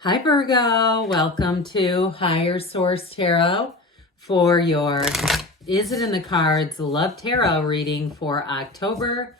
Hi Virgo, welcome to Higher Source Tarot for your Is It in the Cards Love Tarot reading for October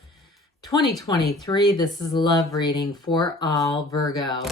2023. This is a love reading for all Virgo,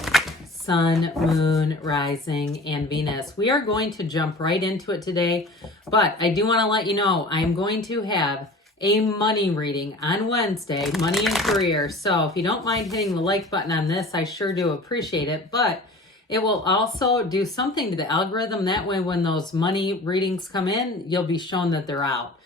Sun, Moon, Rising, and Venus. We are going to jump right into it today, but I do want to let you know I'm going to have a money reading on Wednesday, money and career. So if you don't mind hitting the like button on this, I sure do appreciate it, but it will also do something to the algorithm. That way, when those money readings come in, you'll be shown that they're out.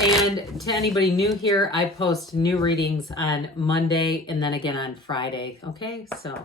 And to anybody new here, I post new readings on Monday and then again on Friday. Okay, so,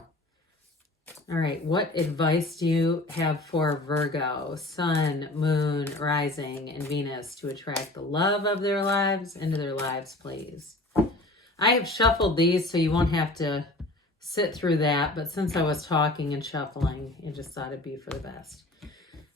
all right, what advice do you have for Virgo, Sun, Moon, Rising, and Venus to attract the love of their lives into their lives, please? I have shuffled these so you won't have to sit through that, but since I was talking and shuffling, I just thought it'd be for the best.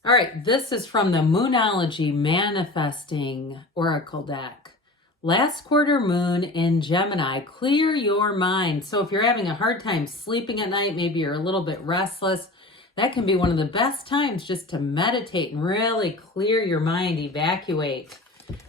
All right, this is from the Moonology Manifesting Oracle deck. Last quarter moon in Gemini, clear your mind. So if you're having a hard time sleeping at night, maybe you're a little bit restless, that can be one of the best times just to meditate and really clear your mind, evacuate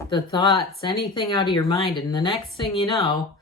the thoughts, anything out of your mind. And the next thing you know,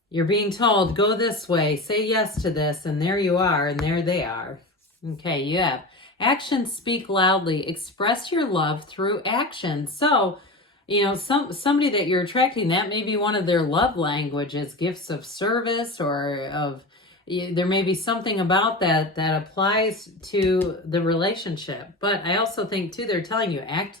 you're being told, go this way, say yes to this, and there you are, and there they are. Okay, you have actions speak loudly. Express your love through action. So, you know, somebody that you're attracting, that may be one of their love languages, gifts of service, or there may be something about that applies to the relationship. But I also think, too, they're telling you, act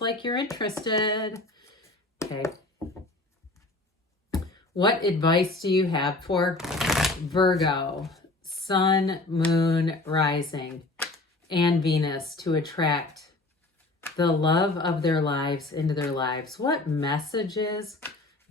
like you're interested. Okay. What advice do you have for Virgo, Sun, Moon, Rising, and Venus to attract the love of their lives into their lives? What messages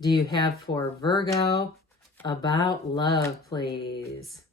do you have for Virgo about love, please?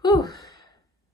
Whew.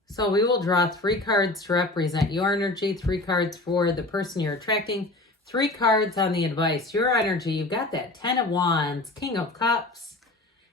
So we will draw 3 cards to represent your energy, 3 cards for the person you're attracting, 3 cards on the advice. Your energy, you've got that 10 of Wands, King of Cups,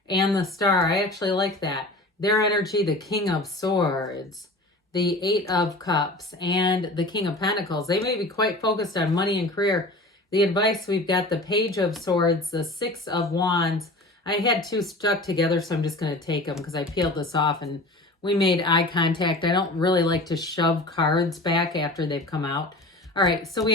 and the Star. I actually like that. Their energy, the King of Swords, the 8 of Cups, and the King of Pentacles. They may be quite focused on money and career. The advice, we've got the Page of Swords, the 6 of Wands. I had 2 stuck together, so I'm just going to take them because I peeled this off and we made eye contact. I don't really like to shove cards back after they've come out. All right, so we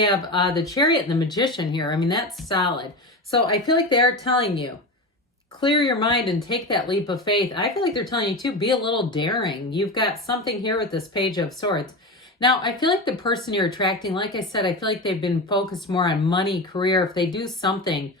have the Chariot and the Magician here. I mean, that's solid. So I feel like they're telling you, clear your mind and take that leap of faith. I feel like they're telling you, too, be a little daring. You've got something here with this Page of Swords. Now, I feel like the person you're attracting, like I said, I feel like they've been focused more on money, career. If they do something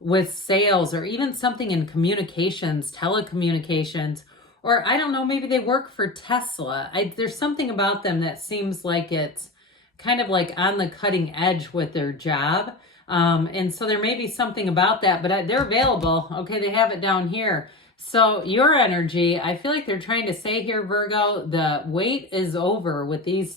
with sales or even something in communications, telecommunications, or I don't know, maybe they work for Tesla. There's something about them that seems like it's kind of like on the cutting edge with their job. And so there may be something about that, but they're available. Okay, they have it down here. So your energy, I feel like they're trying to say here, Virgo, the wait is over with these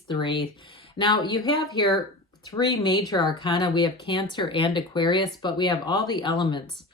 3. Now, you have here 3 major arcana. We have Cancer and Aquarius, but we have all the elements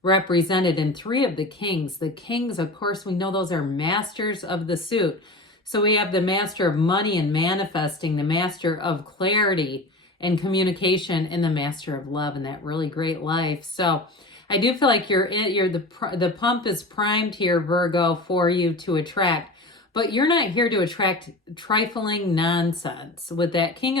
represented in 3 of the kings. The kings, of course, we know those are masters of the suit. So we have the master of money and manifesting, the master of clarity and communication, and the master of love and that really great life. So I do feel like the pump is primed here, Virgo, for you to attract. But you're not here to attract trifling nonsense. With that King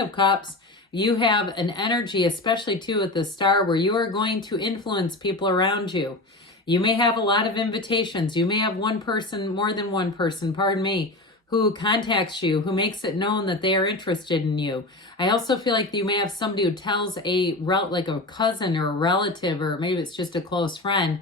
of Cups, you have an energy, especially too with the Star, where you are going to influence people around you. You may have a lot of invitations. You may have one person, more than one person, pardon me, who contacts you, who makes it known that they are interested in you. I also feel like you may have somebody who tells like a cousin or a relative, or maybe it's just a close friend,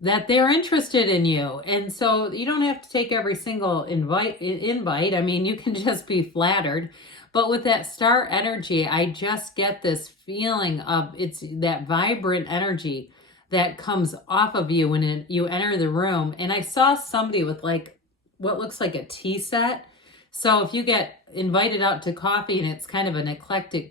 that they're interested in you. And so you don't have to take every single invite. I mean, you can just be flattered. But with that Star energy, I just get this feeling of it's that vibrant energy that comes off of you when you enter the room. And I saw somebody with like what looks like a tea set. So if you get invited out to coffee and it's kind of an eclectic,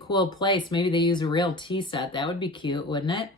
cool place, maybe they use a real tea set. That would be cute, wouldn't it?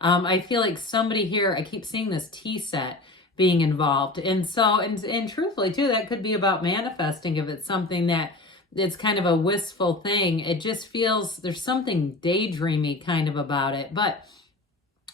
I feel like somebody here, I keep seeing this tea set being involved. And so, and truthfully too, that could be about manifesting if it's something that it's kind of a wistful thing. It just feels there's something daydreamy kind of about it. But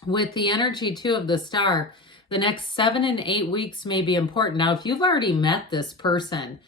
with the energy too of the star, the next 7 and 8 weeks may be important. Now, if you've already met this person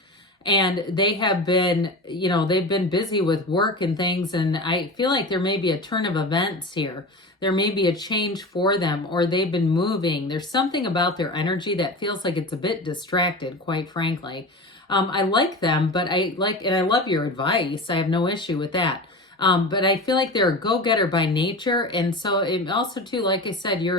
and they have been, you know, they've been busy with work and things, and I feel like there may be a turn of events here. There may be a change for them, or they've been moving. There's something about their energy that feels like it's a bit distracted, quite frankly. I like them, but I love your advice. I have no issue with that. But I feel like they're a go-getter by nature. And so it also too, like I said, you're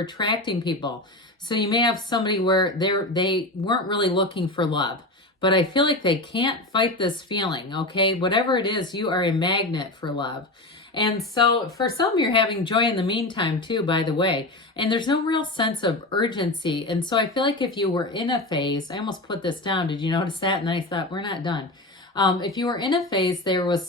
attracting people. So you may have somebody where they weren't really looking for love, but I feel like they can't fight this feeling. Okay. Whatever it is, you are a magnet for love. And so for some, you're having joy in the meantime too, by the way, and there's no real sense of urgency. And so I feel like if you were in a phase, I almost put this down. Did you notice that? And I thought, we're not done. If you were in a phase, there was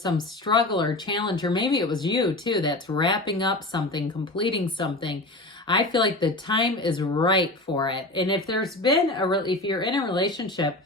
some struggle or challenge, or maybe it was you too, that's wrapping up something, completing something. I feel like the time is right for it. And if there's been if you're in a relationship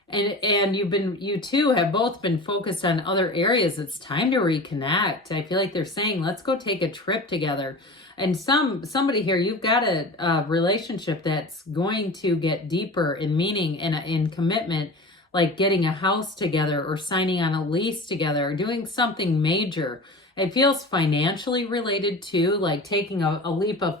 and you two have both been focused on other areas, it's time to reconnect. I feel like they're saying, let's go take a trip together. And somebody here, you've got a relationship that's going to get deeper in meaning and in commitment, like getting a house together or signing on a lease together or doing something major. It feels financially related too, like taking a leap of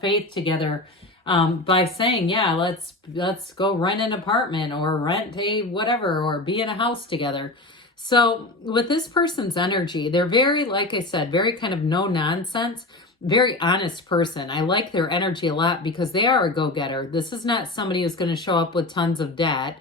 faith together by saying, yeah, let's go rent an apartment or rent a whatever or be in a house together. So with this person's energy, they're very, like I said, very kind of no nonsense, very honest person. I like their energy a lot because they are a go-getter. This is not somebody who's going to show up with tons of debt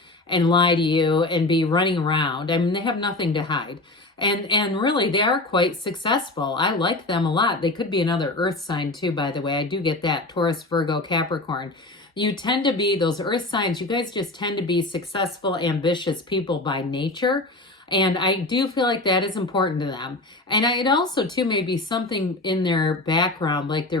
and lie to you and be running around. I mean, they have nothing to hide. And really, they are quite successful. I like them a lot. They could be another earth sign too, by the way. I do get that. Taurus, Virgo, Capricorn. You tend to be, those earth signs, you guys just tend to be successful, ambitious people by nature. And I do feel like that is important to them. And it also too may be something in their background, like their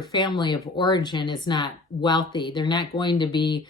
family of origin is not wealthy. They're not going to be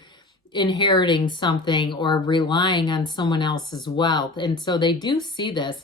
inheriting something or relying on someone else's wealth. And so they do see this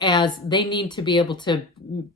as they need to be able to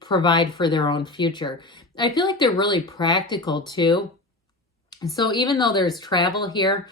provide for their own future. I feel like they're really practical too. So even though there's travel here,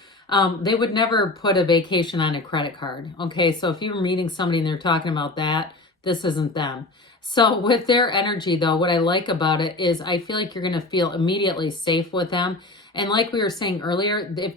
they would never put a vacation on a credit card. Okay, so if you were meeting somebody and they're talking about that, this isn't them. So with their energy though, what I like about it is I feel like you're going to feel immediately safe with them. And like we were saying earlier, if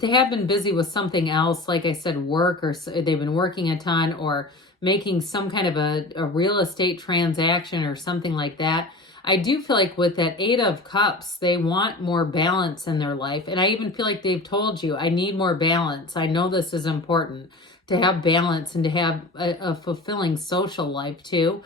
they have been busy with something else, like I said, work, or they've been working a ton or making some kind of a real estate transaction or something like that, I do feel like with that 8 of Cups, they want more balance in their life. And I even feel like they've told you, I need more balance. I know this is important to have balance and to have a fulfilling social life too.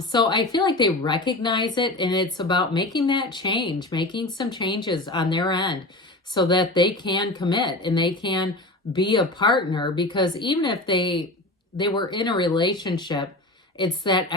So I feel like they recognize it, and it's about making that change, making some changes on their end so that they can commit and they can be a partner. Because even if they were in a relationship, it's that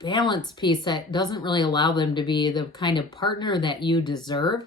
balance piece that doesn't really allow them to be the kind of partner that you deserve.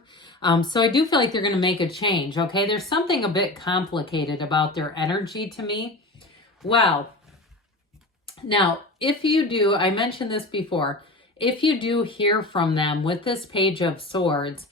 So I do feel like they're going to make a change. Okay. There's something a bit complicated about their energy to me. Well, now if you do, I mentioned this before, if you do hear from them with this Page of Swords,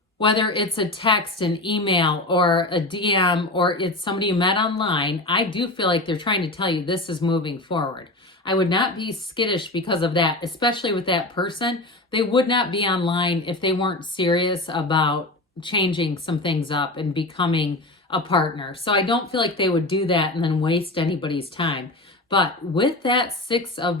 whether it's a text, an email, or a DM, or it's somebody you met online, I do feel like they're trying to tell you this is moving forward. I would not be skittish because of that, especially with that person. They would not be online if they weren't serious about changing some things up and becoming a partner. So I don't feel like they would do that and then waste anybody's time. But with that 6 of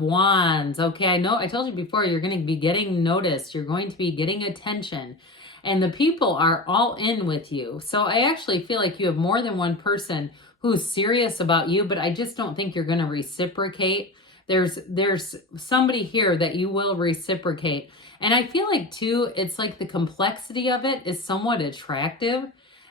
Wands, okay, I know I told you before, you're going to be getting noticed. You're going to be getting attention. And the people are all in with you. So I actually feel like you have more than one person who's serious about you, but I just don't think you're going to reciprocate. There's somebody here that you will reciprocate. And I feel like too, it's like the complexity of it is somewhat attractive.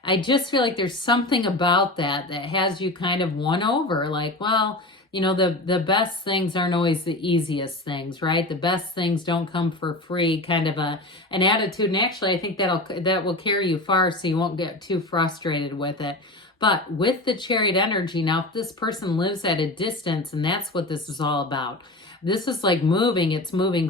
I just feel like there's something about that has you kind of won over. Like, well, you know, the best things aren't always the easiest things, right? The best things don't come for free, kind of an attitude. And actually, I think that will carry you far, so you won't get too frustrated with it. But with the Chariot energy, now if this person lives at a distance, and that's what this is all about. This is like moving, it's moving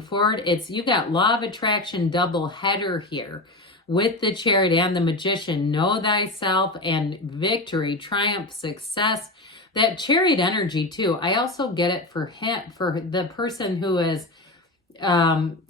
forward. You got law of attraction double header here with the Chariot and the Magician. Know thyself and victory, triumph, success. That Chariot energy too, I also get it for the person who is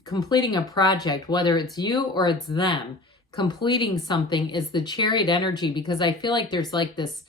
completing a project, whether it's you or it's them. Completing something is the Chariot energy, because I feel like there's like this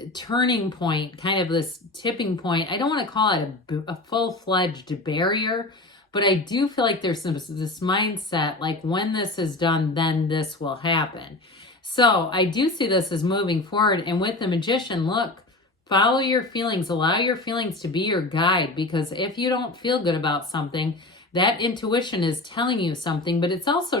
turning point, kind of this tipping point. I don't want to call it a full-fledged barrier, but I do feel like there's this mindset, like when this is done, then this will happen. So I do see this as moving forward. And with the Magician, look, follow your feelings, allow your feelings to be your guide, because if you don't feel good about something, that intuition is telling you something, but it's also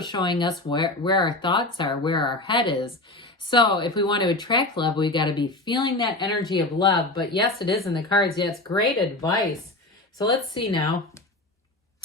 showing us where our thoughts are, where our head is. So if we want to attract love, we got to be feeling that energy of love. But yes, it is in the cards. Yeah, it's great advice. So let's see now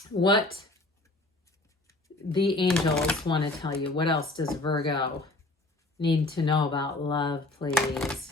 what the angels want to tell you. What else does Virgo need to know about love, please?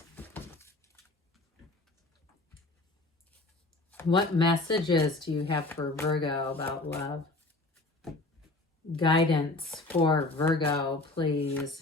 What messages do you have for Virgo about love? Guidance for Virgo, please.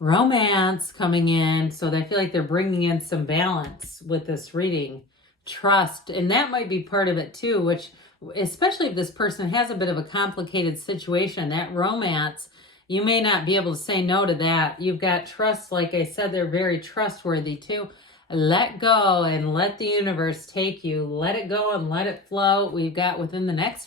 Romance coming in. So I feel like they're bringing in some balance with this reading. Trust. And that might be part of it too, which, especially if this person has a bit of a complicated situation, that romance, you may not be able to say no to that. You've got trust. Like I said, they're very trustworthy too. Let go and let the universe take you. Let it go and let it flow. We've got within the next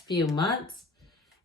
few months.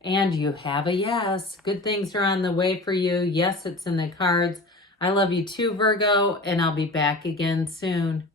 And you have a yes. Good things are on the way for you. Yes, it's in the cards. I love you too, Virgo, and I'll be back again soon.